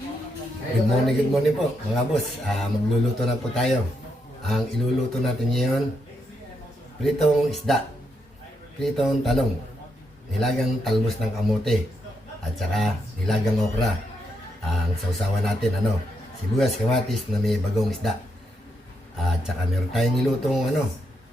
Good morning po mga boss. Magluluto na po tayo. Ang iluluto natin ngayon, pritong isda, pritong talong, nilagang talbos ng kamote, at saka nilagang okra. Ang sausawan natin, sibuyas, kamatis na may bagong isda. At saka meron tayong nilutong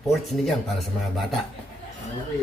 pork sinigang para sa mga bata.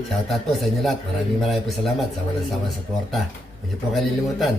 Shoutout po sa inyo lahat. Maraming po salamat sa walang sawang suporta. Huwag niyo po kalilimutan.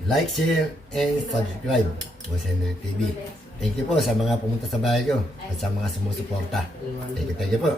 Like, share, and subscribe po sa Henry TV. Thank you po sa mga pumunta sa bahay ko at sa mga sumusuporta. Thank you po.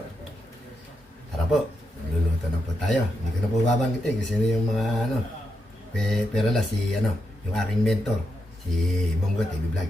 Tara po, luluto na po tayo. Hindi ko na po babanggitin kasi yung mga pero yung aking mentor, si Bongo TV Vlog.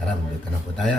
Tara, luluto na po tayo.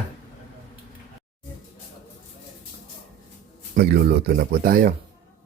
Magluluto na po tayo.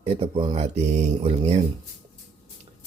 Ito po ang ating ulam ngayon.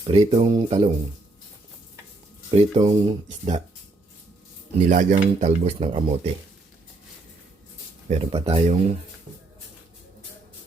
Pritong talong, pritong isda, nilagang talbos ng kamote. Meron pa tayong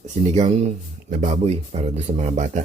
sinigang na baboy para doon sa mga bata.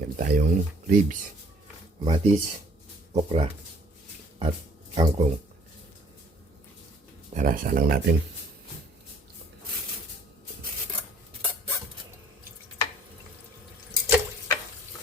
Meron tayong ribs, kamatis, okra, at kangkong. Tara, salang natin.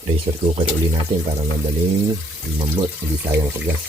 Pressure cooker uli natin para madaling lumambot, hindi sayang sa gas.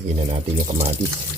Lagyan na natin yung kamatis.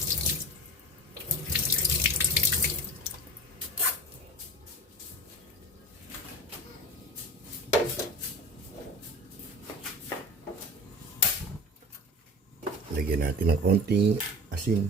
Lagyan natin ng konting asin.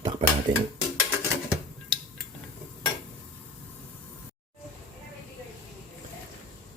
Takpan natin.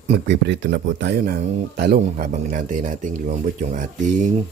Magpiprito na po tayo ng talong habang inantay natin lumambot yung ating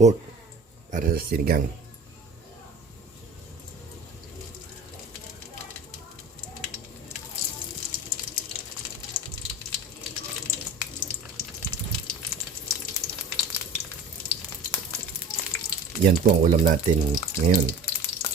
pork para sa sinigang. Yan po ang ulam natin ngayon.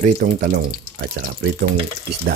Pritong talong at saka pritong isda.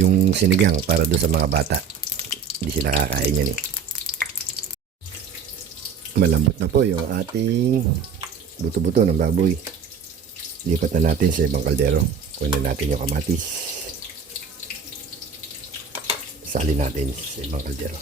Yung sinigang para doon sa mga bata. Hindi sila kakain yan eh. Malambot na po yung ating buto-buto ng baboy. Lipat na natin sa ibang kaldero. Kunin natin yung kamatis. Salin natin sa ibang kaldero.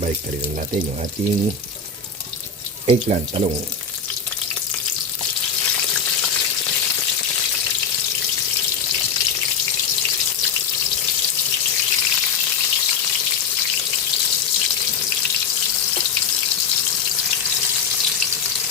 Balik na rin natin yung ating eggplant, talong.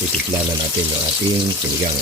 Titiplanan natin yung ating sinigang.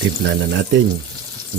Tiplanan natin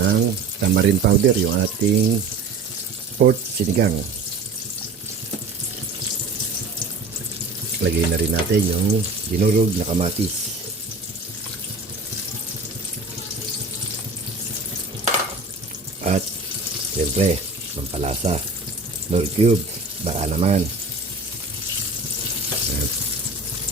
ng tamarind powder yung ating pork sinigang. Lagay na rin natin yung dinurog na kamatis. At siyempre, pampalasa. Nor cube, baka naman.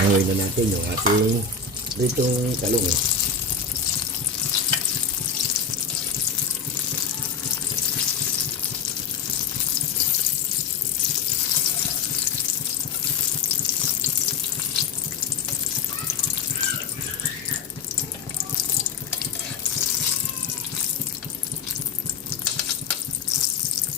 Hangoy na natin yung ating pritong talong.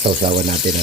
Sausawan natin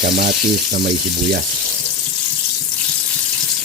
kamatis na may sibuyas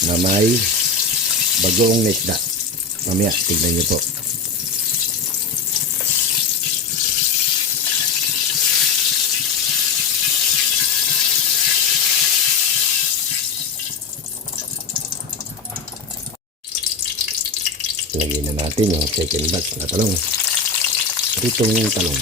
na may bagong isda. Mamaya tignan nyo po. Lagyan na natin yung second batch na talong. Pritong talong.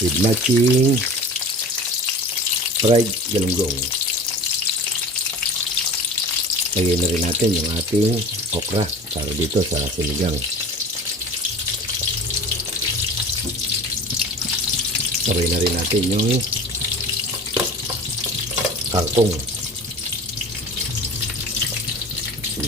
With matching fried galunggong. Lagyan na rin natin yung ating okra para dito sa sinigang. Lagyan na rin natin yung kangkong.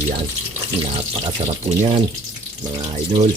Yan, napakasarap po niyan mga idol.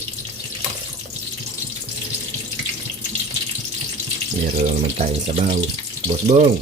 Meron naman tayong sabaw. Boss Bong,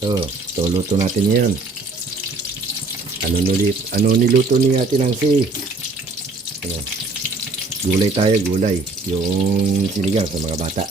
ito luto natin yan. Ano niluto ni Ate Nancy? Gulay tayo, gulay. Yung sinigang sa mga bata.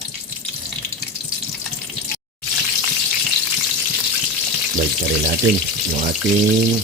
Balik na rin natin yung ating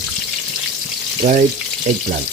fried eggplant.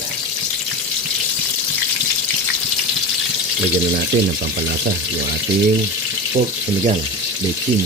Lagyan na natin ng pampalasa yung ating pork sinigang, bacon.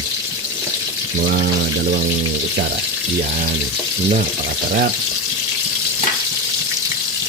Mga 2 kutsara. Yan. Napakasarap.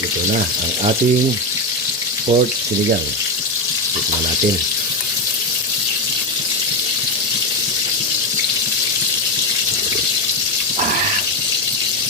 Ito na ang ating pork sinigang. Ito natin.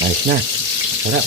Nice na. Sarap.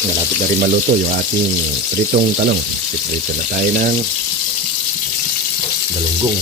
Malapit na rin maluto yung ating pritong talong. Piprito na tayo ng galunggong.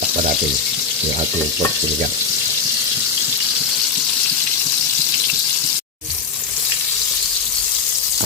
Takpa natin yung ating pork sinigang.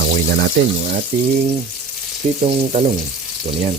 Angoy na natin yung ating pritong talong. Ito na yan.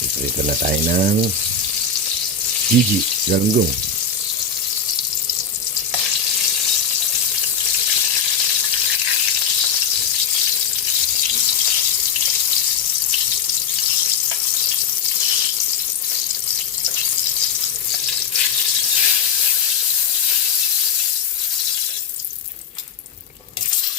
Piprito na tayo ng Gigi, galunggong.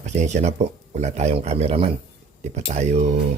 Pasensya na po, wala tayong cameraman. Di pa tayo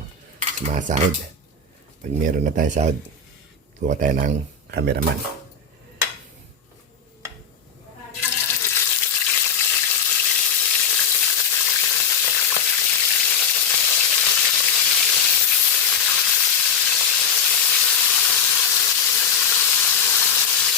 sumasahod. Pag meron na tayong sahod, kuha tayo ng cameraman.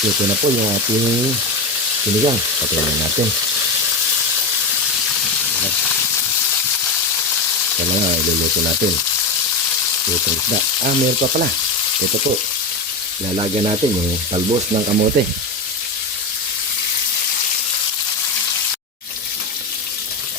Ito na po yung ating sinigang. Patayin natin. Ito na nga, iluluto natin. Ito isda. Meron pa pala. Ito po. Lalagyan natin yung talbos ng kamote.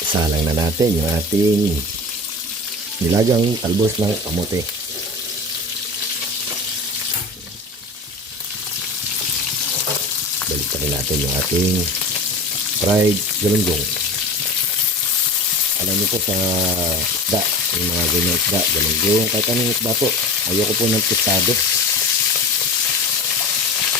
Isalang na natin yung ating nilagang talbos ng kamote. Balik rin natin yung ating fried galunggong. Alam niyo po sa isda, yung mga ganyan isda, galunggong, kahit anong isda po. Ayoko po ng tostado.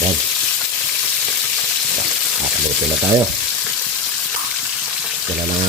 Yan. Kakaluto na tayo. Kaya lang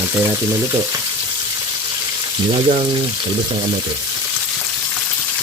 antay natin maluto. Nilagang talbos ng kamote.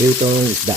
Pritong isda.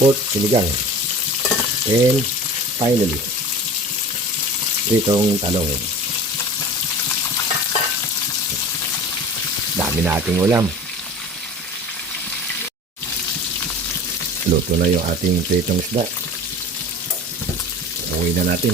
Pork sinigang. And finally, pritong talong. Dami nating ulam. Luto na yung ating pritong isda. Uwi na natin.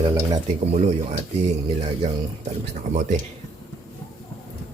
Hintayin na lang natin kumulo yung ating nilagang talbos ng kamote.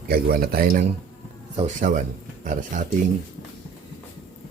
Gagawa na tayo ng sausawan para sa ating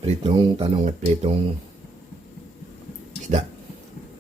pritong talong at pritong isda.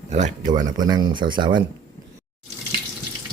Tara, gawa na po ng sausawan.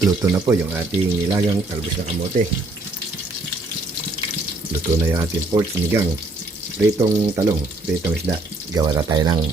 Luto na po yung ating nilagang talbos ng kamote. Luto na yung ating pork sinigang, pritong talong, pritong isda. Gawa na tayo ng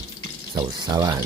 sausawan.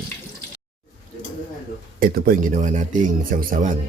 Ito po yung ginawa nating sausawan.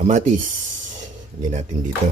Kamatis, hindi natin dito.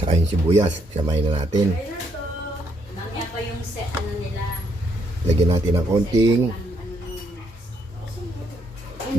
Tsaka yung sibuyas, samayin na natin. Mamaya pa yung ano nila. Lagyan natin ng konting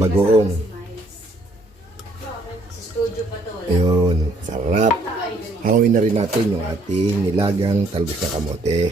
bagoong. Sa studio pa to. Ayun, sarap. Hangawin na rin natin yung ating nilagang talbos ng kamote.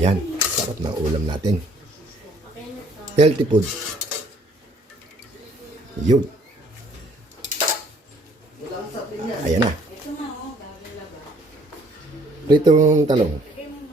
Yan, sarap na ulam natin. Healthy food. Yun. Ayan na. Pritong talong,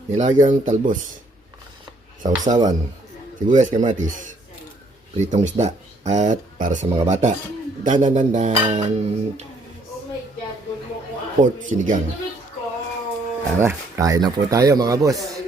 nilagang talbos, sausawan, sibuyas, kamatis, pritong isda, at para sa mga bata, dan pork sinigang. Tara, kain na po tayo mga boss.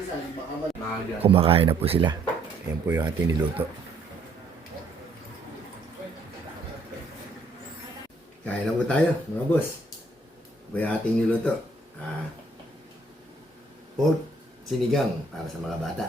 Kumakain na po sila. Ayan po yung ating niluto. Kain na po tayo mga boss. Ito yung ating niluto. Pork sinigang para sa mga bata.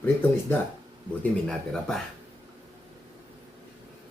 Pritong isda. Buti may natira pa.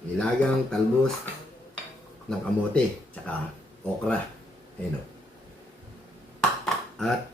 Nilagang talbos ng kamote. Tsaka okra. Ayun o. At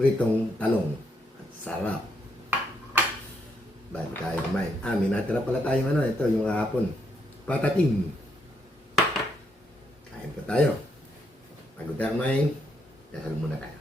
pritong talong. At sarap. Ba't tayo kumain? May natira pala tayong ito, yung hapon. Patatim. Kain po tayo. Bago tayo kumain, dasal muna tayo.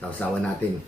Sausawan natin.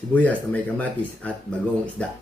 Sibuyas na may kamatis at bagong isda.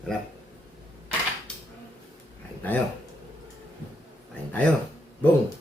Sarap. Kain tayo. Kain tayo. Bong.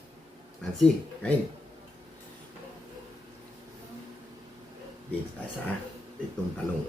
Nancy, kain. Dito tayo sa itong talong.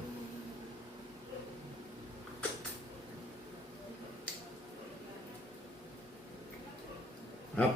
Sarap.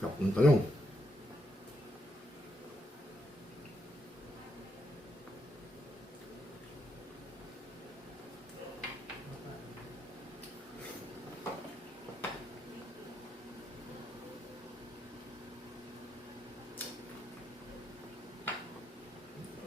Sarap ng talong.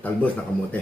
Talbos na kamote.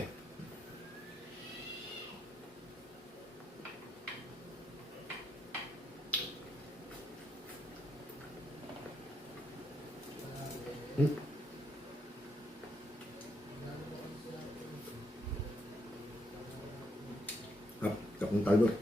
Tapos talbos.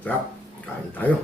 Sarap. Kain tayo.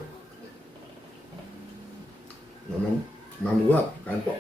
Mamuhat. Kain po.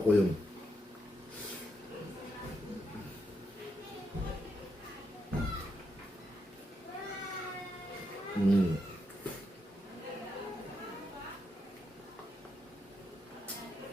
apo ko yun. Mm.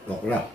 Okra.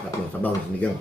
Sarap ng sabaw ng sinigang.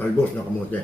Talbos na kamote.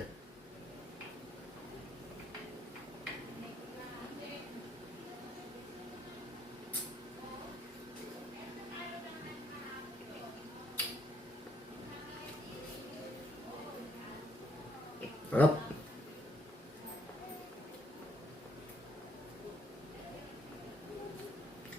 Sarap.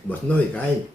Boss Noy, kain.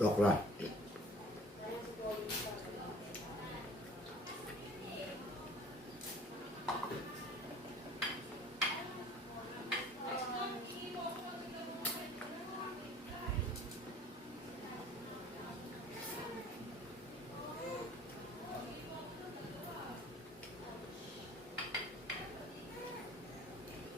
Okra.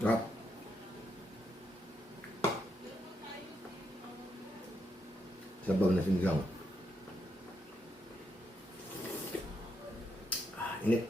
Sarap. Sabaw na sinigang. Init.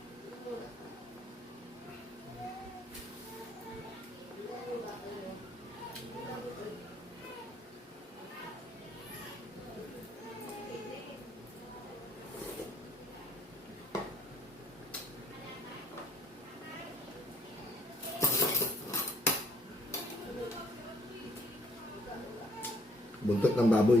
Buntot ng baboy.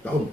Taon.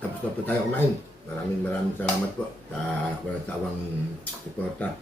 Tapos na po tayo kumain. Maraming salamat po sa walang sawang suporta.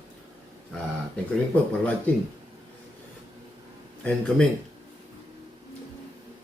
Thank you rin po for watching and comment.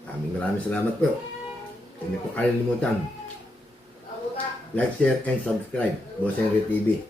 Maraming salamat po. Hindi po kalimutan. Like, share, and subscribe. Boss Henry TV.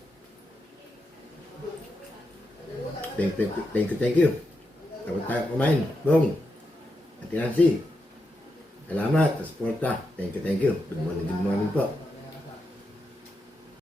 Thank you. Tapos tayo kumain. Bong. At Nancy. Salamat sa suporta. Thank you. Good morning po.